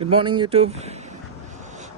Good morning YouTube.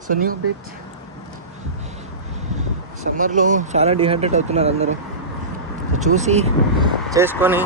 So new update. సమ్మర్లో చాలా dehydrate అవుతున్నారు అందరూ. చూసి చేసుకొని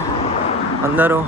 అందరూ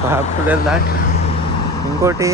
హ్యావ్ టు డెల్ దాట్. ఇంకోటి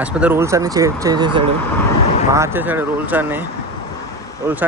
ఆసుపత్రి రూల్స్ అన్నీ చేంజ్ చేశాడు, మార్చేసాడు. రూల్స్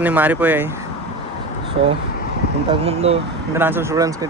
అన్నీ మారిపోయాయి. సో ఇంతకుముందు ఇంటర్నేషనల్ స్టూడెంట్స్కి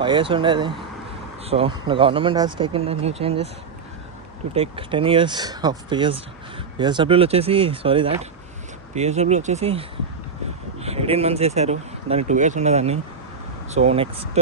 5 years ఉండేది. So the government has taken the new changes to take 10 years of PSW వచ్చేసి PSW వచ్చేసి 18 months చేశారు. దానికి 2 years ఉండేదాన్ని. సో నెక్స్ట్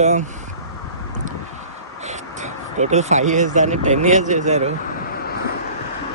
టోటల్ 5 years దాన్ని 10 years చేశారు.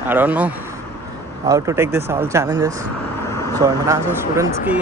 I don't know how to take this all challenges. So international స్టూడెంట్స్కి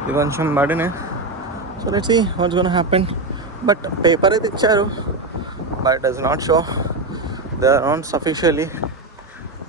ఇది కొంచెం బర్డెనే. So let's see what's gonna happen. But paper అయితే ఇచ్చారు, but it does not show they are announced officially.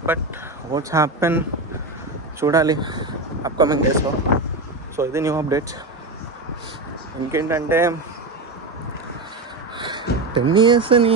But what's happen చూడాలి upcoming డేస్లో. So ఇది new updates. ఇంకేంటంటే 10 years అని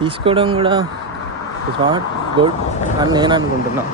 తీసుకోవడం కూడా ఇట్స్ నాట్ గుడ్ అని నేను అనుకుంటున్నా.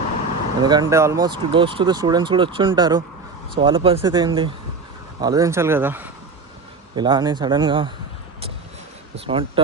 ఎందుకంటే almost goes to the students కూడా వచ్చి ఉంటారు. సో వాళ్ళ పరిస్థితి ఏంటి ఆలోచించాలి కదా. ఇలా అని సడన్గా ఇట్స్ నాట్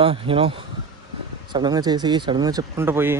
సడన్గా చేసి సడన్గా చెప్పుకుంటూ పోయి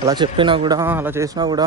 అలా చెప్పినా కూడా అలా చేసినా కూడా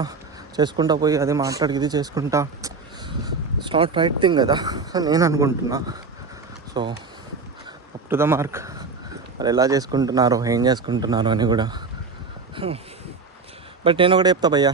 చేసుకుంటా పోయి అది మాట్లాడి ఇది చేసుకుంటా ఇట్స్ నాట్ రైట్ థింగ్ కదా నేను అనుకుంటున్నా. So up to the mark వాళ్ళు ఎలా చేసుకుంటున్నారో ఏం చేసుకుంటున్నారో అని కూడా. బట్ నేను ఒకటి చెప్తా భయ్యా,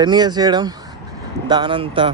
10 years చేయడం దానంతా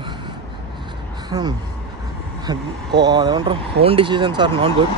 ఏమంటారు own decisions are not good.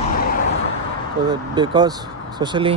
So because socially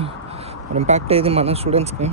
impact అయ్యేది మన స్టూడెంట్స్కి.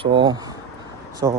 సో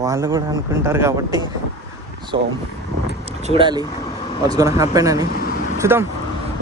వాళ్ళు కూడా అనుకుంటారు కాబట్టి సో చూడాలి వాట్స్ గోనా హ్యాపెన్ అని. చూద్దాం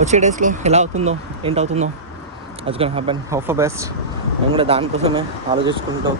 వచ్చే డేస్లో ఎలా అవుతుందో ఏంటవుతుందో. What's gonna happen, hope for best. నేను కూడా దానికోసమే ఆలోచించుకుంటూ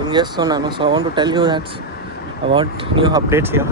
ఏం చేస్తున్నాను. So I want to tell you that's about new updates here.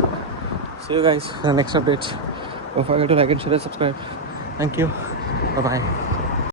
See you guys in the next updates. Don't forget to like and share and subscribe. Thank you. Bye bye.